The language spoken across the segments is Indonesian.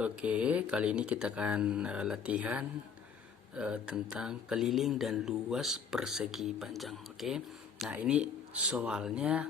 Oke, kali ini kita akan latihan tentang keliling dan luas persegi panjang. Oke, nah ini soalnya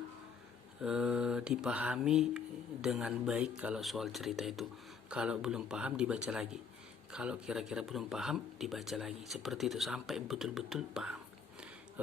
dipahami dengan baik kalau soal cerita itu. Kalau belum paham dibaca lagi. Kalau kira-kira belum paham dibaca lagi. Seperti itu sampai betul-betul paham.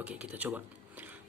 Oke, kita coba.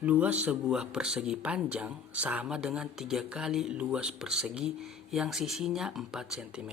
Luas sebuah persegi panjang sama dengan 3 kali luas persegi yang sisinya 4 cm.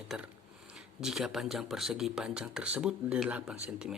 Jika panjang persegi panjang tersebut 8 cm,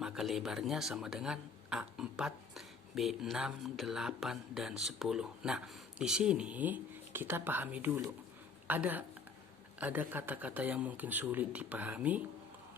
maka lebarnya sama dengan A4, B6, 8, dan 10. Nah, di sini kita pahami dulu. Ada kata-kata yang mungkin sulit dipahami.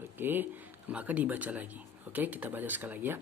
Oke, maka dibaca lagi. Oke, kita baca sekali lagi ya.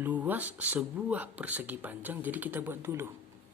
Luas sebuah persegi panjang, jadi kita buat dulu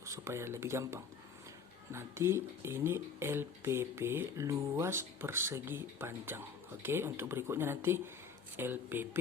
supaya lebih gampang. Nanti ini LPP, luas persegi panjang. Oke, untuk berikutnya nanti LPP,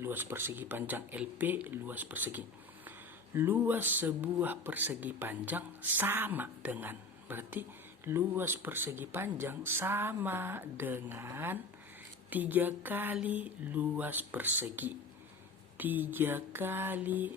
luas persegi panjang, LP, luas persegi. Luas sebuah persegi panjang sama dengan, berarti luas persegi panjang sama dengan 3 kali luas persegi. 3 kali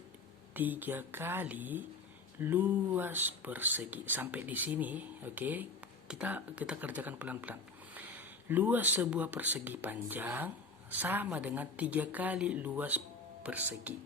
luas persegi. Sampai di sini, oke. Kita kerjakan pelan-pelan. Luas sebuah persegi panjang sama dengan 3 kali luas persegi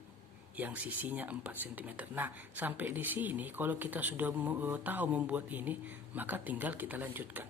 yang sisinya 4 cm. Nah, sampai di sini kalau kita sudah tahu membuat ini, maka tinggal kita lanjutkan.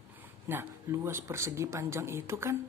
Nah, luas persegi panjang itu kan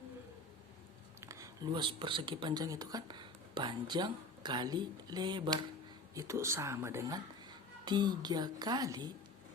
panjang kali lebar, itu sama dengan 3 kali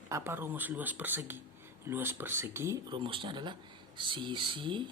apa rumus luas persegi? Luas persegi rumusnya adalah sisi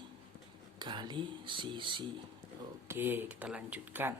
kali sisi. Oke, kita lanjutkan.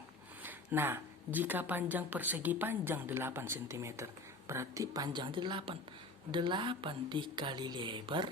Nah, jika panjang persegi panjang 8 cm, berarti panjangnya 8. 8 dikali lebar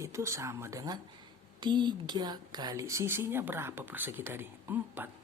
itu sama dengan 3 kali. Sisinya berapa persegi tadi? 4.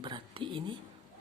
Berarti ini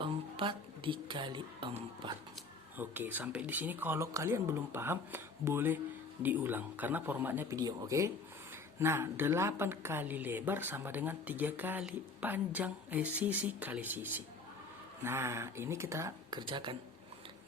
4 dikali 4. Oke, sampai di sini kalau kalian belum paham boleh diulang karena formatnya video, oke? Nah, 8 kali lebar sama dengan 3 kali panjang sisi kali sisi. Nah, ini kita kerjakan.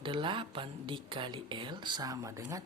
8 dikali L sama dengan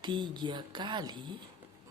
3 kali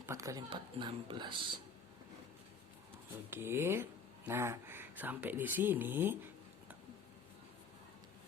4 kali 4 16. Oke. Nah, sampai di sini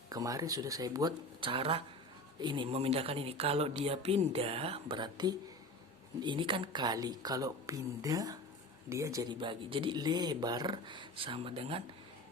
kemarin sudah saya buat cara ini memindahkan ini. Kalau dia pindah berarti ini kan kali. Kalau pindah dia jadi bagi. Jadi lebar sama dengan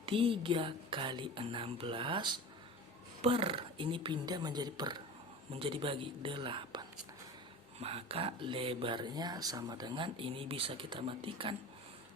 3 kali 16 per ini pindah menjadi bagi 8. Maka lebarnya sama dengan ini bisa kita matikan.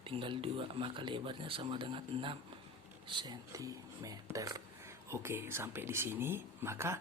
Tinggal 2, maka lebarnya sama dengan 6 cm. Oke, sampai di sini maka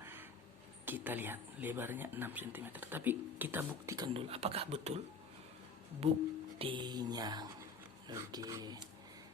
kita lihat lebarnya 6 cm. Tapi kita buktikan dulu apakah betul buktinya. Oke.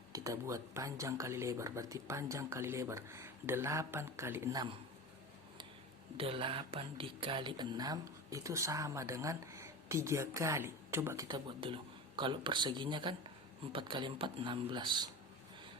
Kita buat panjang kali lebar, berarti panjang kali lebar 8 kali 6. 8 dikali 6 itu sama dengan 3 kali. Coba kita buat dulu. Kalau perseginya kan 4 kali 4 16.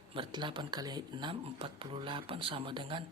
Berarti 8 kali 6 48 sama dengan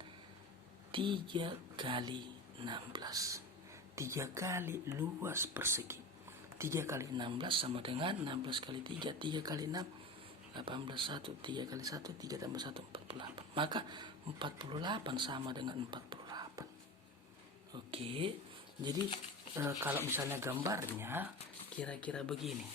3 kali 16. 3 kali luas persegi. 3 kali 16 sama dengan 16 kali 3. 3 kali 6 18 1. 3 kali 1 3 tambah 1 48. Maka 48 sama dengan 48. Oke. Jadi kalau misalnya gambarnya kira-kira begini.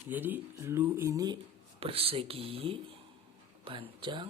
Jadi lu ini persegi panjang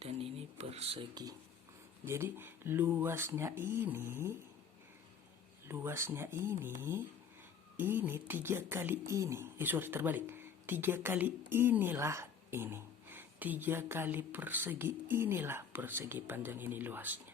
dan ini persegi. Jadi luasnya ini 3 kali ini. Terbalik. 3 kali inilah ini. 3 kali persegi inilah persegi panjang ini luasnya.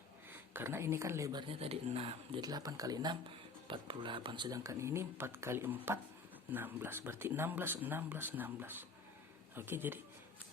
Karena ini kan lebarnya tadi 6. Jadi 8 kali 6 48. Sedangkan ini 4 kali 4 16. Berarti 16. Oke, jadi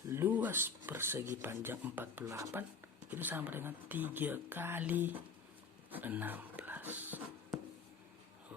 luas persegi panjang 48 itu sama dengan 3 kali 16.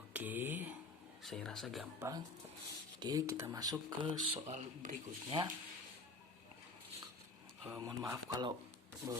Oke, Saya rasa gampang. Oke, kita masuk ke soal berikutnya. Mohon maaf kalau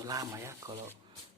lama ya,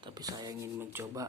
tapi saya ingin mencoba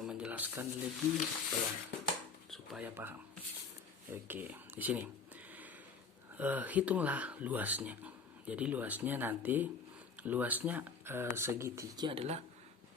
menjelaskan lebih pelan supaya paham. Oke, di sini hitunglah luasnya. Jadi luasnya segitiga adalah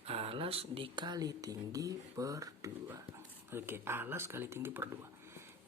alas dikali tinggi per 2. Oke, alas kali tinggi per 2.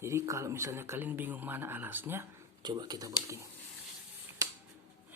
Jadi kalau misalnya kalian bingung mana alasnya, coba kita buat gini.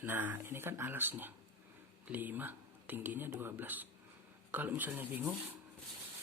Nah, ini kan alasnya 5, tingginya 12. Kalau misalnya bingung,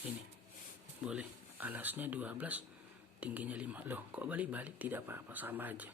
ini boleh alasnya 12, tingginya 5. Loh, kok balik-balik? Tidak apa-apa, sama aja.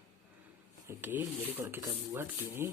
Oke, jadi kalau kita buat gini,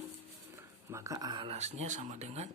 maka alasnya sama dengan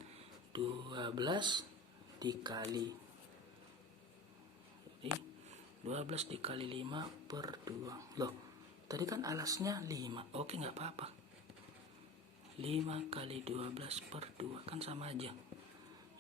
12 dikali. Jadi 12 dikali 5 per 2. Loh, tadi kan alasnya 5. Oke, nggak apa-apa. 5 kali 12 per 2 kan sama aja.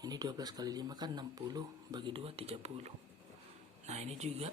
Ini 12 kali 5 kan 60, bagi 2 30. Nah, ini juga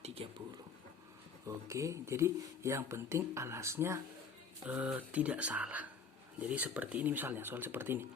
30. Oke, jadi yang penting alasnya tidak salah. Jadi seperti ini misalnya, soal seperti ini.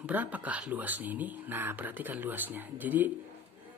Berapakah luasnya ini? Nah, perhatikan luasnya. Jadi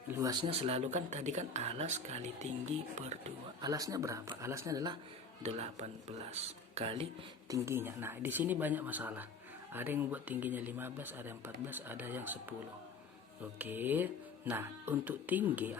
luasnya selalu kan tadi kan alas kali tinggi per 2. Alasnya berapa? Alasnya adalah 18 kali tingginya. Nah, di sini banyak masalah. Ada yang membuat tingginya 15, ada yang 14, ada yang 10. Oke. Nah, untuk tinggi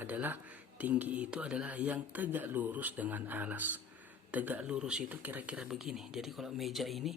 itu adalah yang tegak lurus dengan alas. Tegak lurus itu kira-kira begini. Jadi kalau meja ini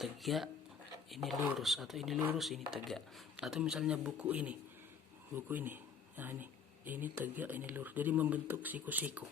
tegak, ini lurus, atau ini lurus, ini tegak. Atau misalnya buku ini. Nah, ini tegak, ini lurus. Jadi membentuk siku-siku.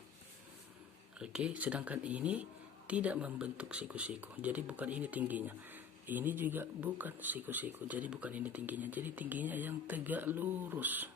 Oke, sedangkan ini tidak membentuk siku-siku. Jadi bukan ini tingginya. Ini juga bukan siku-siku. Jadi bukan ini tingginya. Jadi tingginya yang tegak lurus.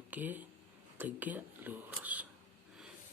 Oke, tegak lurus.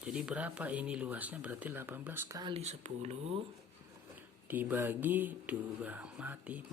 Jadi berapa ini luasnya? Berarti 18 kali 10 dibagi 2. Mati.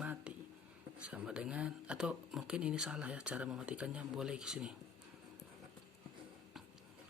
Sama dengan, atau mungkin ini salah ya cara mematikannya. Boleh ke sini.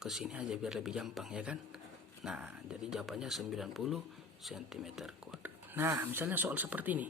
Ke sini aja biar lebih gampang ya kan. Nah, jadi jawabannya 90 cm². Nah, misalnya soal seperti ini.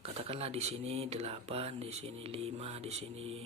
Katakanlah di sini 8, di sini 5, di sini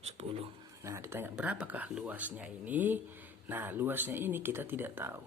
10. Nah, ditanya berapakah luasnya ini? Nah, luasnya ini kita tidak tahu.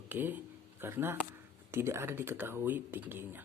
Oke, karena tidak ada diketahui tingginya.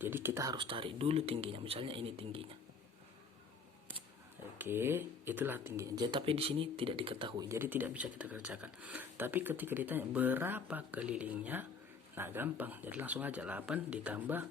Jadi kita harus cari dulu tingginya. Misalnya ini tingginya. Oke, itulah tingginya. Jadi, tapi di sini tidak diketahui, jadi tidak bisa kita kerjakan. Tapi ketika ditanya berapa kelilingnya, nah gampang. Jadi langsung aja 8 ditambah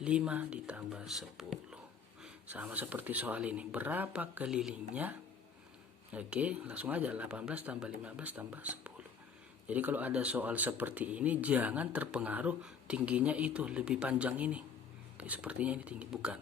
5 ditambah 10. Sama seperti soal ini. Berapa kelilingnya? Oke, langsung aja 18 tambah 15 tambah 10. Jadi kalau ada soal seperti ini, jangan terpengaruh tingginya itu lebih panjang ini. Sepertinya ini tinggi, bukan.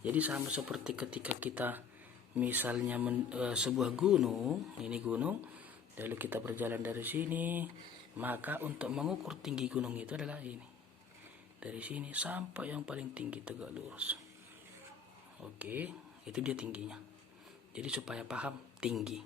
Jadi sama seperti ketika kita misalnya sebuah gunung, ini gunung, lalu kita berjalan dari sini, maka untuk mengukur tinggi gunung itu adalah ini. Dari sini sampai yang paling tinggi tegak lurus. Oke, itu dia tingginya. Jadi supaya paham tinggi.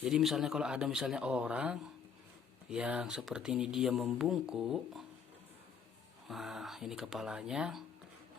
Jadi misalnya kalau ada misalnya orang yang seperti ini dia membungkuk, nah ini kepalanya,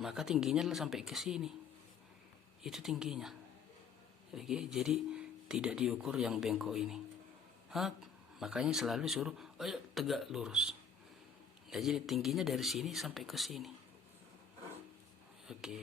maka tingginya adalah sampai ke sini. Itu tingginya. Oke, jadi tidak diukur yang bengkok ini. Makanya selalu suruh ayo tegak lurus. Nah, jadi tingginya dari sini sampai ke sini. Oke.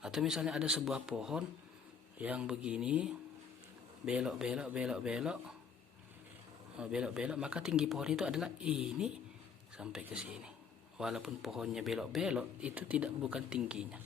Atau misalnya ada sebuah pohon yang begini, belok, maka tinggi pohon itu adalah ini sampai ke sini. Walaupun pohonnya belok-belok, itu bukan tingginya.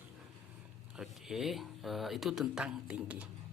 Oke, itu tentang tinggi.